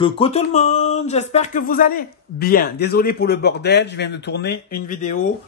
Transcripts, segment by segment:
Coucou tout le monde, j'espère que vous allez bien. Désolé pour le bordel, je viens de tourner une vidéo.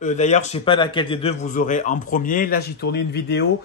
D'ailleurs, je sais pas laquelle des deux vous aurez en premier. Là, j'ai tourné une vidéo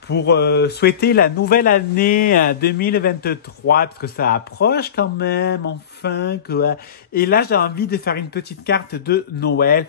pour souhaiter la nouvelle année 2023, parce que ça approche quand même, enfin. Quoi. Et là, j'ai envie de faire une petite carte de Noël.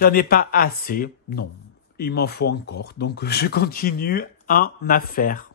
J'en ai pas assez, non, il m'en faut encore. Donc, je continue à en faire.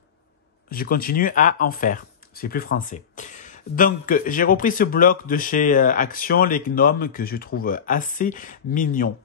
Je continue à en faire. C'est plus français. Donc, j'ai repris ce bloc de chez Action, les gnomes, que je trouve assez mignon.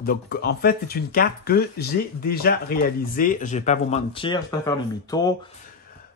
Donc, en fait, c'est une carte que j'ai déjà réalisée. Je vais pas vous mentir, je vais pas faire le mytho.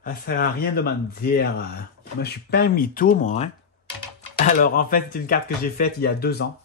Ça sert à rien de mentir. Moi, je suis pas un mytho, moi. Hein. Alors, en fait, c'est une carte que j'ai faite il y a 2 ans.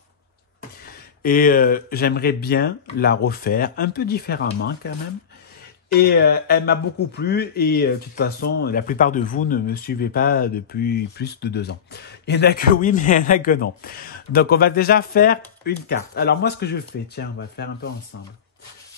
Et j'aimerais bien la refaire un peu différemment, quand même. Et elle m'a beaucoup plu et de toute façon, la plupart de vous ne me suivez pas depuis plus de 2 ans. Il y en a que oui, mais il y en a que non. Donc, on va déjà faire une carte. Alors, moi, ce que je fais, tiens, on va le faire un peu ensemble.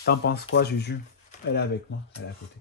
T'en penses quoi, Juju? Elle est avec moi, elle est à côté.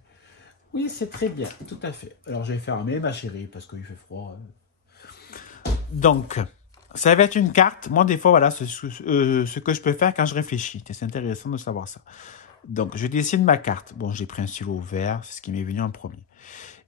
Oui, c'est très bien, tout à fait. Alors, je vais fermer, ma chérie, parce qu'il fait froid. Donc, ça va être une carte. Moi, des fois, voilà, ce que je peux faire quand je réfléchis. C'est intéressant de savoir ça. Donc, je dessine ma carte. Bon, j'ai pris un stylo vert, c'est ce qui m'est venu en premier.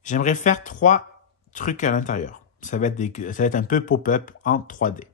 J'aimerais faire 3 trucs à l'intérieur. Ça va être un peu pop-up en 3D.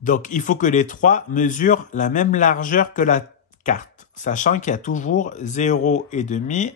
Donc, il faut que les 3 mesurent la même largeur que la carte, sachant qu'il y a toujours 0,5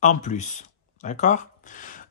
en plus. D'accord?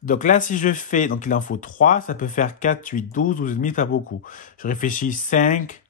Donc là, si je fais, donc il en faut 3, ça peut faire 4, 8, 12, 12,5, pas beaucoup. Je réfléchis 5,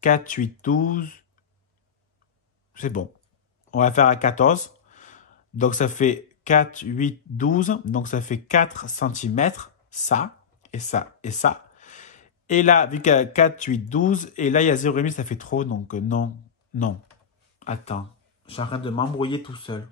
4, 8, 12. C'est bon. On va faire à 14. Donc, ça fait 4, 8, 12. Donc, ça fait 4 cm. Ça, et ça, et ça. Et là, vu qu'il y a 4, 8, 12. Et là, il y a 0,5, ça fait trop. Donc, non, non. Attends. J'arrête de m'embrouiller tout seul.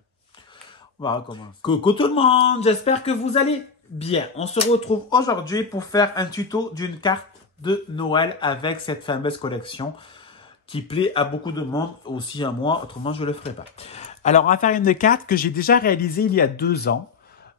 On va recommencer. Coucou tout le monde. J'espère que vous allez bien. On se retrouve aujourd'hui pour faire un tuto d'une carte de Noël avec cette fameuse collection qui plaît à beaucoup de monde, aussi à moi, autrement je ne le ferai pas. Alors, on va faire une carte que j'ai déjà réalisée il y a 2 ans,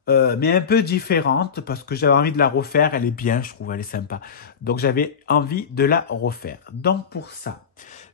mais un peu différente, parce que j'avais envie de la refaire, elle est bien, je trouve, elle est sympa. Donc, j'avais envie de la refaire. Donc, pour ça,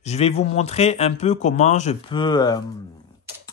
je vais vous montrer un peu comment je peux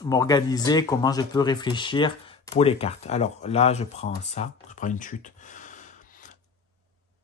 m'organiser, comment je peux réfléchir pour les cartes. Alors, là, je prends ça, je prends une chute.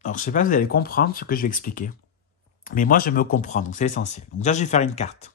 Alors, je ne sais pas si vous allez comprendre ce que je vais expliquer. Mais moi, je me comprends, donc c'est essentiel. Donc déjà, je vais faire une carte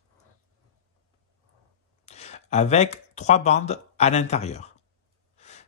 avec 3 bandes à l'intérieur,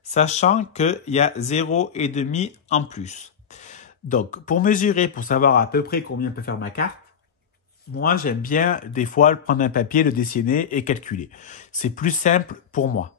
sachant qu'il y a 0,5 en plus. Donc, pour mesurer, pour savoir à peu près combien peut faire ma carte, moi, j'aime bien des fois prendre un papier, le dessiner et calculer. C'est plus simple pour moi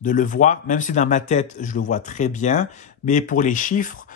de le voir, même si dans ma tête, je le vois très bien, mais pour les chiffres,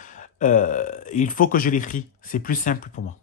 il faut que je l'écris. C'est plus simple pour moi.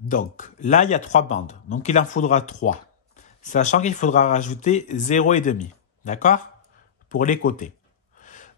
Donc, là, il y a 3 bandes. Donc, il en faudra 3. Sachant qu'il faudra rajouter 0,5. D'accord? Pour les côtés.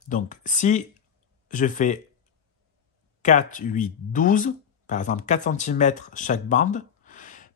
Donc, si je fais 4, 8, 12, par exemple 4 cm chaque bande,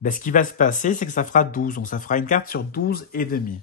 ben, ce qui va se passer, c'est que ça fera 12. Donc, ça fera une carte sur 12,5.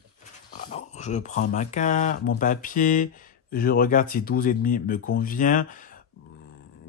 Alors, je prends ma carte, mon papier, je regarde si 12,5 me convient.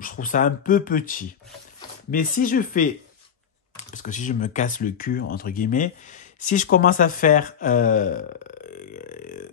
Je trouve ça un peu petit. Mais si je fais... Parce que si je me casse le cul, entre guillemets, si je commence à faire...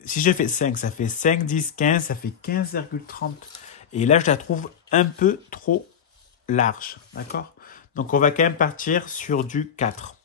si je fais 5, ça fait 5, 10, 15, ça fait 15,30. Et là, je la trouve un peu trop large. D'accord? Donc, on va quand même partir sur du 4.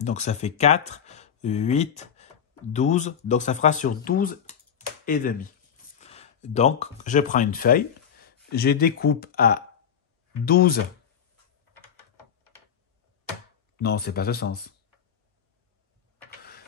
Donc, ça fait 4, 8, 12. Donc, ça fera sur 12,5. Donc, je prends une feuille. Je découpe à 12. Non, c'est pas ce sens.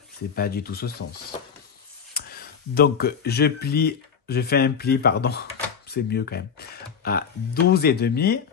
C'est pas du tout ce sens. Donc, je fais un pli, pardon, c'est mieux quand même, à 12,5.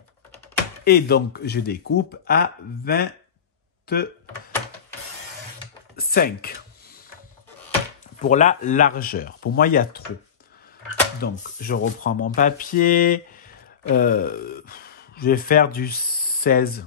Et donc, je découpe à 25. Pour la largeur. Pour moi, il y a trop. Donc, je reprends mon papier. Je vais faire du 16.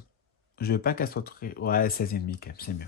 Je veux pas qu'elle soit très... Ouais, 16,5 quand même, c'est mieux.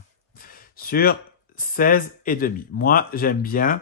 Sur 16,5. Moi, j'aime bien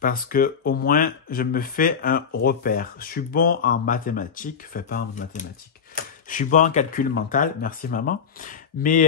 Parce que au moins, je me fais un repère. Je suis bon en mathématiques. Fais pas en mathématiques. Je suis bon en calcul mental. Merci, maman. Mais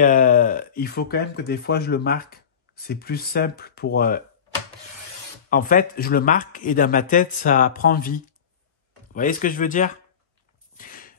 il faut quand même que des fois, je le marque. C'est plus simple pour... En fait, je le marque et dans ma tête, ça prend vie. Vous voyez ce que je veux dire?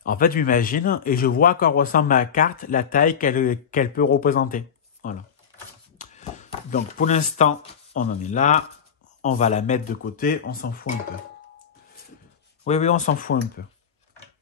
En fait, je m'imagine et je vois à quoi ressemble ma carte, la taille qu'elle peut représenter. Voilà. Donc, pour l'instant, on en est là. On va la mettre de côté. On s'en fout un peu. Oui, on s'en fout un peu.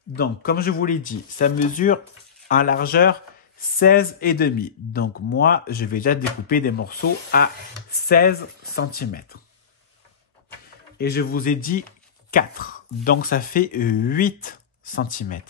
Donc, comme je vous l'ai dit, ça mesure en largeur 16,5. Donc, moi, je vais déjà découper des morceaux à 16 cm. Et je vous ai dit 4. Donc, ça fait 8 cm.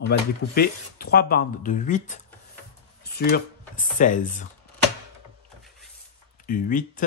On va découper 3 bandes de 8 sur 16. 8.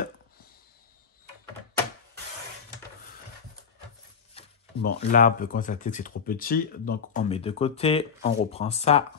Bon, là, on peut constater que c'est trop petit. Donc, on met de côté. On reprend ça.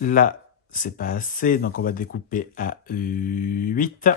Là, c'est pas assez. Donc, on va découper à 8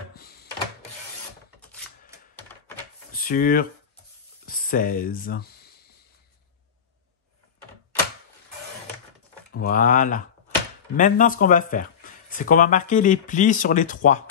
sur 16. Voilà. Maintenant, ce qu'on va faire, c'est qu'on va marquer les plis sur les 3.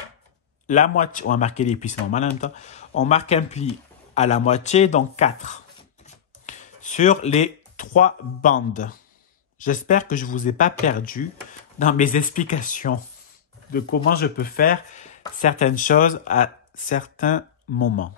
La moitié. On va marquer les plis, c'est normal en même temps. On marque un pli à la moitié, donc 4. Sur les 3 bandes. J'espère que je ne vous ai pas perdu dans mes explications de comment je peux faire certaines choses à certains moments.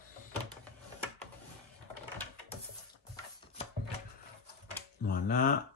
Voilà.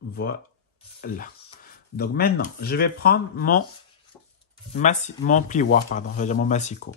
Voilà. Donc maintenant, je vais prendre mon plioir, pardon, je vais dire mon massicot.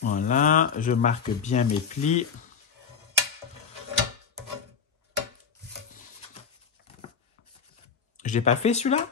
Voilà, je marque bien mes plis. Je l'ai pas fait celui-là?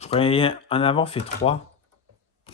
Je croyais en avoir fait 3.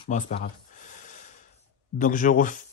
Bon, c'est pas grave. Donc je refais.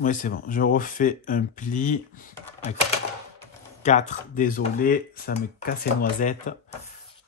Oui, c'est bon. Je refais un pli avec 4. Désolé, ça me casse les noisettes.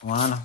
Voilà.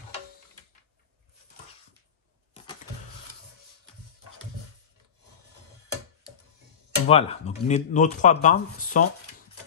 Voilà, donc nos 3 bandes sont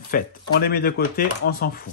faites. On les met de côté, on s'en fout.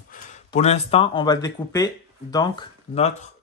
Pour l'instant, on va découper donc notre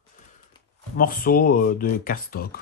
morceau de castock.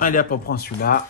Allez hop, on prend celui-là.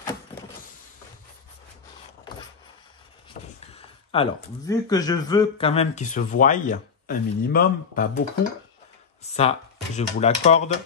Alors, vu que je veux quand même qu'il se voie un minimum, pas beaucoup, ça, je vous l'accorde.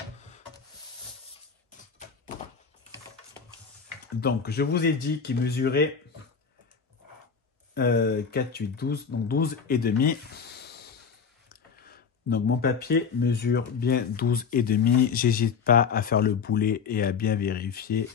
Donc, je vous ai dit qu'il mesurait 4, 8, 12, donc 12 et demi. Donc, mon papier mesure bien 12 et demi. J'hésite pas à faire le boulet et à bien vérifier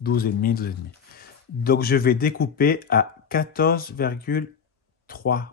12 et demi, 12 et demi. Donc, je vais découper à 14,3.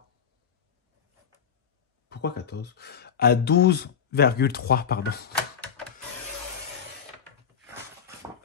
Pourquoi 14? À 12,3, pardon.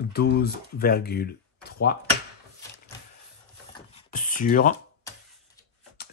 12,3 sur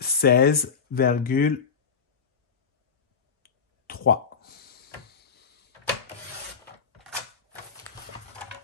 16,3.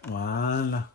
Voilà.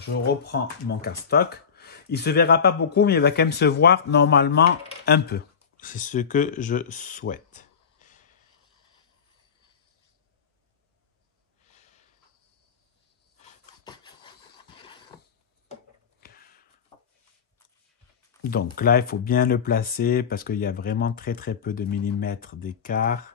Je reprends mon castock. Il ne se verra pas beaucoup, mais il va quand même se voir normalement un peu. C'est ce que je souhaite. Donc là, il faut bien le placer parce qu'il y a vraiment très très peu de millimètres d'écart.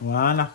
Voilà.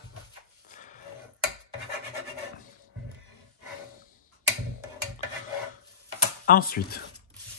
Ensuite,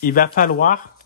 il va falloir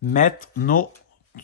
mettre nos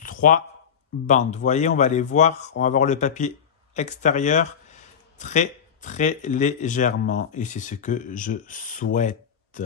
3 bandes. Vous voyez, on va les voir. On va voir le papier extérieur très légèrement. Et c'est ce que je souhaite.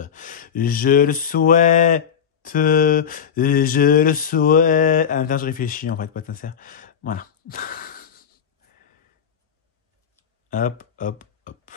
Je le souhaite. Je le souhaite. En même temps, je réfléchis, en fait, pas sincère. Voilà. Hop, hop, hop.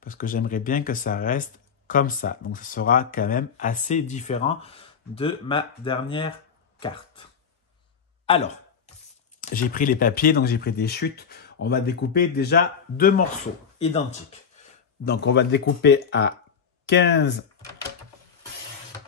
Parce que j'aimerais bien que ça reste comme ça. Donc, ça sera quand même assez différent de ma dernière carte. Alors, j'ai pris les papiers, donc j'ai pris des chutes. On va découper déjà 2 morceaux identiques. Donc, on va découper à 15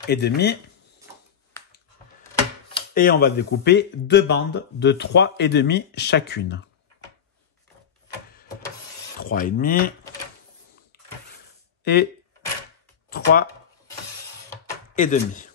et demi. Et on va découper 2 bandes de 3 et demi chacune. 3 et demi et 3 et demi.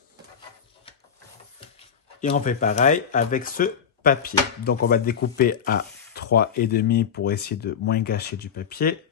Et on fait pareil avec ce papier. Donc, on va découper à 3 et demi pour essayer de moins gâcher du papier.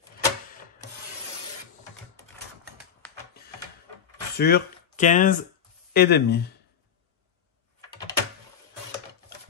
Sur 15 et demi.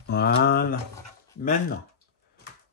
Voilà. Maintenant,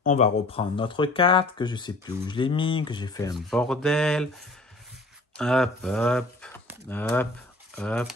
on va reprendre notre carte que je ne sais plus où je l'ai mis, que j'ai fait un bordel. Hop, hop, hop, hop.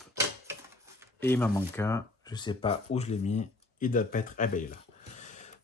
Et il m'en manque un. Je ne sais pas où je l'ai mis. Il doit pas être... Eh bien, il est là.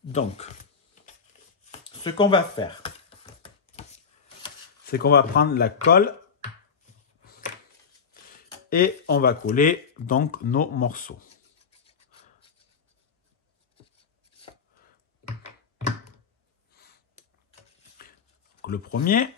Donc, ce qu'on va faire, c'est qu'on va prendre la colle et on va coller donc nos morceaux. Donc, le premier.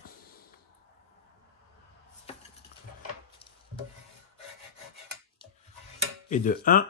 Et de 1.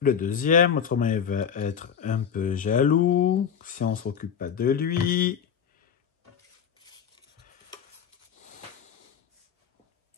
Le deuxième, autrement il va être un peu jaloux si on ne s'occupe pas de lui.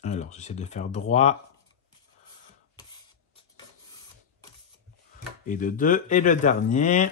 Alors, j'essaie de faire droit. Et de 2. Et le dernier.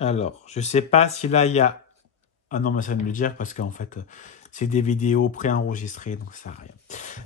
Alors, je ne sais pas si là il y a... Ah non, mais ça va me le dire parce qu'en fait, c'est des vidéos préenregistrées, donc ça sert à rien.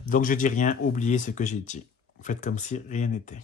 Donc, je dis rien, oubliez ce que j'ai dit. Faites comme si rien n'était.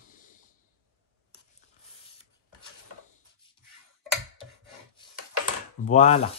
Voilà.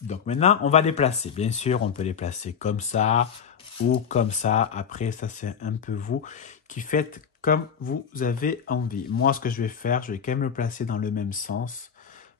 Donc maintenant, on va les placer. Bien sûr, on peut les placer comme ça ou comme ça. Après, ça, c'est un peu vous qui faites comme vous avez envie. Moi, ce que je vais faire, je vais quand même le placer dans le même sens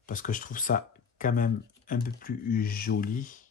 parce que je trouve ça quand même un peu plus joli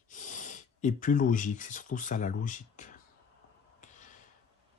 et plus logique. C'est surtout ça, la logique.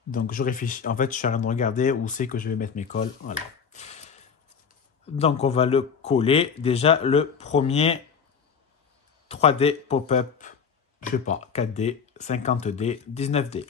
Donc, je réfléchis. En fait, je suis en train de regarder où c'est que je vais mettre mes colles. Voilà. Donc, on va le coller. Déjà, le premier 3D pop-up, je sais pas, 4D, 50D, 19D.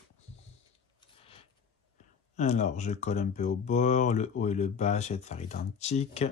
Alors, je colle un peu au bord, le haut et le bas, je vais faire identique.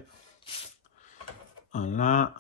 Voilà.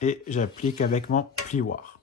Et j'applique avec mon plioir.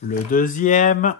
Le deuxième.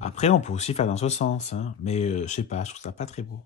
Après, on peut aussi faire dans ce sens, hein, mais je sais pas, je trouve ça pas très beau.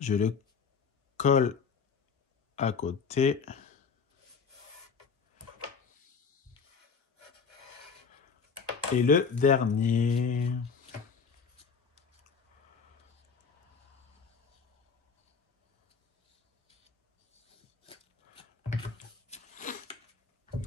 Je le colle à côté. Et le dernier.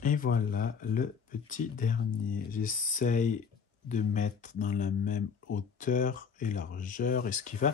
Et voilà le petit dernier. J'essaye de mettre dans la même hauteur et largeur et ce qui va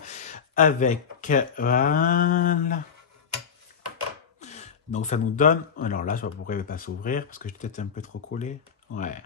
avec. Voilà. Donc ça nous donne. Alors là, je ne sais pas pourquoi il ne va pas s'ouvrir parce que je l'ai peut-être un peu trop collé. Ouais.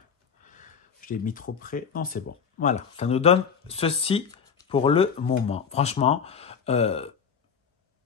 Je l'ai mis trop près. Non, c'est bon. Voilà. Ça nous donne ceci pour le moment. Franchement,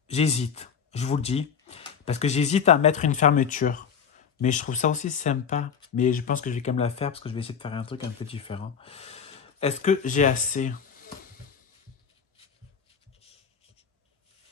j'hésite. Je vous le dis. Parce que j'hésite à mettre une fermeture. Mais je trouve ça aussi sympa. Mais je pense que je vais quand même la faire parce que je vais essayer de faire un truc un peu différent. Est-ce que j'ai assez?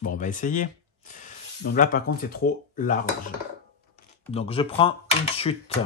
Bon, on va essayer. Donc là, par contre, c'est trop large. Donc, je prends une chute.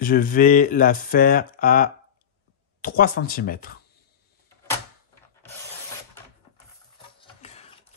Je vais la faire à 3 cm.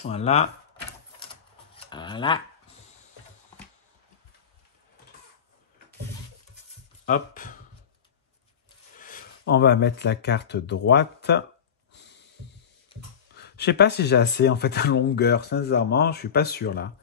Voilà. Voilà. Hop. On va mettre la carte droite. Je sais pas si j'ai assez en fait en longueur. Sincèrement, je suis pas sûr là.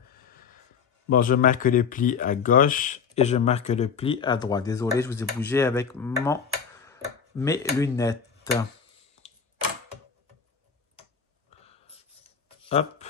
Bon, je marque les plis à gauche et je marque le pli à droite. Désolé, je vous ai bougé avec mes lunettes. Hop.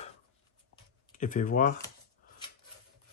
Et fais voir.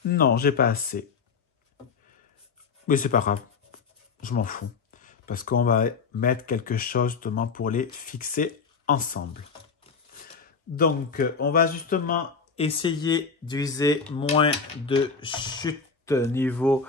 Non, j'ai pas assez. Mais c'est pas grave. Je m'en fous. Parce qu'on va mettre quelque chose justement pour les fixer ensemble. Donc, on va justement essayer d'user moins de chute niveau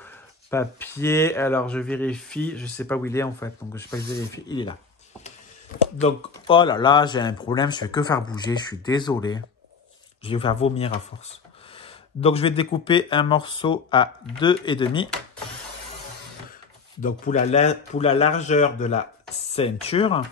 papier. Alors, je vérifie. Je ne sais pas où il est en fait. Donc, je ne sais pas si je vérifie. Il est là. Donc, oh là là, j'ai un problème. Je ne fais que faire bouger. Je suis désolé. Je vais vous faire vomir à force. Donc, je vais découper un morceau à 2,5. Donc, pour la largeur de la ceinture.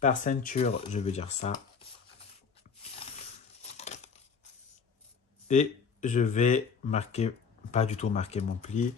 Par ceinture, je veux dire ça. Et je vais marquer, pas du tout marquer mon pli.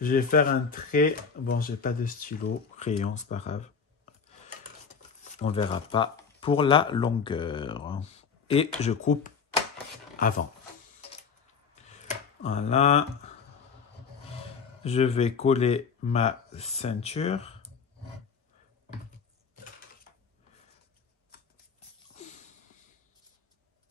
Je vais faire un trait. Bon, j'ai pas de stylo, crayon, c'est pas grave. On verra pas pour la longueur. Et je coupe avant. Voilà. Je vais coller ma ceinture.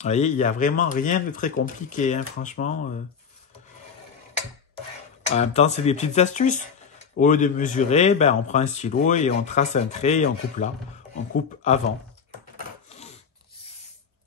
Vous voyez, il n'y a vraiment rien de très compliqué, hein, franchement. En même temps, c'est des petites astuces. Au lieu de mesurer, ben, on prend un stylo et on trace un trait et on coupe là. On coupe avant.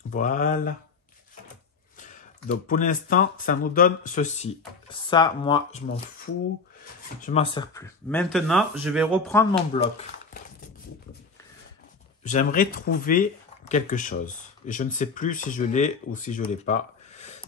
Voilà. Donc, pour l'instant, ça nous donne ceci. Ça, moi, je m'en fous. Je m'en sers plus. Maintenant, je vais reprendre mon bloc. J'aimerais trouver quelque chose. Et je ne sais plus si je l'ai ou si je ne l'ai pas.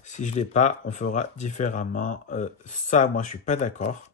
Si je ne l'ai pas, on fera différemment. Ça, moi, je suis pas d'accord.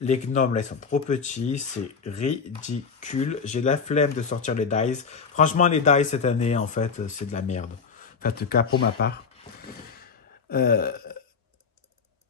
Les gnomes, là, ils sont trop petits. C'est ridicule. J'ai la flemme de sortir les dice. Franchement, les dice cette année, en fait, c'est de la merde. Enfin, en tout cas, pour ma part.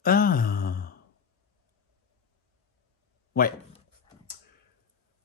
Ah. Ouais.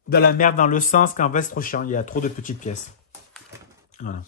De la merde dans le sens qu'en fait, c'est trop chiant. Il y a trop de petites pièces. Voilà.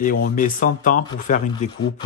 Et on met 100 ans pour faire une découpe.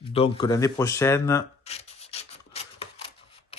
Donc, l'année prochaine,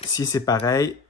si c'est pareil,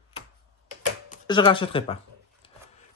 je ne rachèterai pas.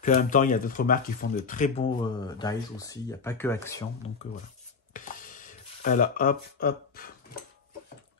Puis en même temps, il y a d'autres marques qui font de très beaux dies aussi. Il n'y a pas que Action. Donc, voilà. Alors, hop, hop.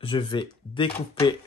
Je vais découper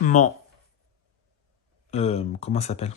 mon... comment ça s'appelle?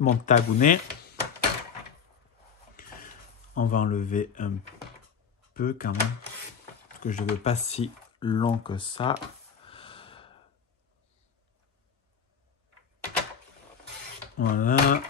Mon tabounet. On va enlever un peu quand même. Parce que je ne veux pas si long que ça. Voilà.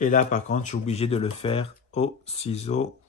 Et là, par contre, je suis obligé de le faire au ciseau.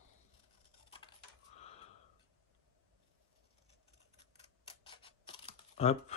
Hop.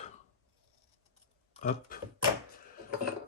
Hop.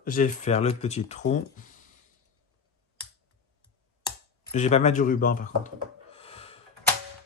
Je vais faire le petit trou. Je vais pas mettre du ruban, par contre.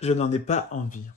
Je n'en ai pas envie.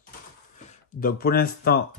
Donc, pour l'instant,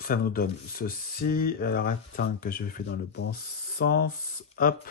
ça nous donne ceci. Alors, attends que je fais dans le bon sens. Hop.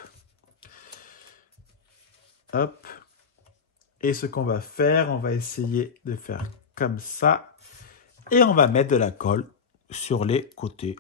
Hop. Et ce qu'on va faire, on va essayer de faire comme ça. Et on va mettre de la colle sur les côtés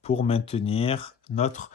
pour maintenir notre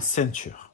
ceinture.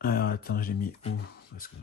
Alors, attends, j'ai mis où? Parce que...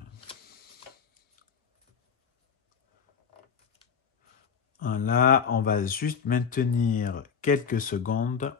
Voilà, on va juste maintenir quelques secondes.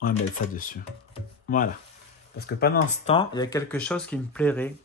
On va mettre ça dessus. Voilà. Parce que pendant ce temps, il y a quelque chose qui me plairait.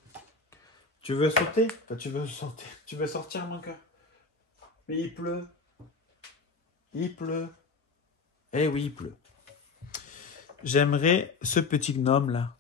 Tu veux sauter? Enfin, tu veux sauter? Tu veux sortir, mon cœur? Mais il pleut. Il pleut. Eh oui, il pleut. J'aimerais ce petit gnome là.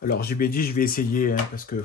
Alors, je lui dit, je vais essayer, hein, parce que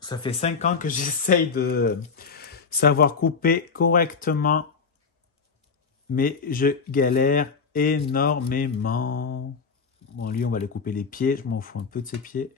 ça fait 5 ans que j'essaye de savoir couper correctement. Mais je galère énormément. Bon, lui, on va lui couper les pieds. Je m'en fous un peu de ses pieds.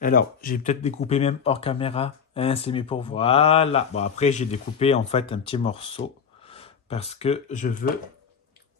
Alors, j'ai peut-être découpé même hors caméra. Hein, c'est mieux pour vous. Voilà. Bon, après, j'ai découpé en fait un petit morceau. Parce que je veux,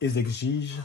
ils exigent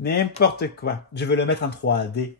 n'importe quoi. Je veux le mettre en 3D.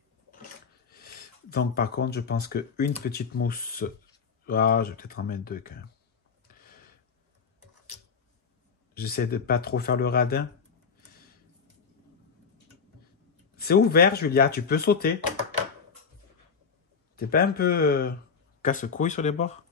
Donc, par contre, je pense qu'une petite mousse... Ah, je vais peut-être en mettre 2 quand même. J'essaie de pas trop faire le radin. C'est ouvert, Julia, tu peux sauter. T'es pas un peu casse-couille sur les bords?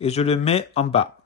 Et je le mets en bas.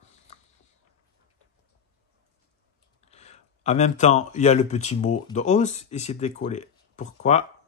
En même temps, il y a le petit mot de hausse et c'est décollé. Pourquoi?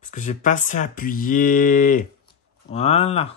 Parce que j'ai pas assez appuyé. Voilà.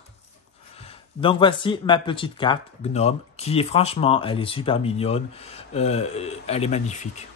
Donc voici ma petite carte Gnome qui est franchement, elle est super mignonne. Elle est magnifique.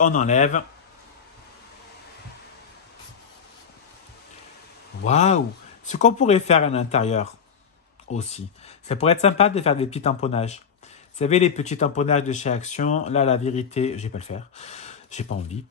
On enlève. Waouh! Ce qu'on pourrait faire à l'intérieur aussi, ça pourrait être sympa de faire des petits tamponnages. Vous savez, les petits tamponnages de chez Action, là, la vérité, je vais pas le faire. J'ai pas envie.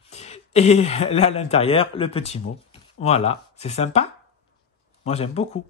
Et là, à l'intérieur, le petit mot. Voilà, c'est sympa. Moi, j'aime beaucoup.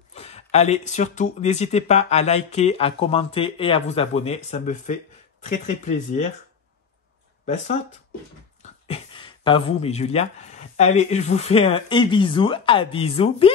Allez, surtout, n'hésitez pas à liker, à commenter et à vous abonner. Ça me fait très, très plaisir. Ben, saute. Pas vous, mais Julia. Allez, je vous fais un bisou. À bisous. Bisous.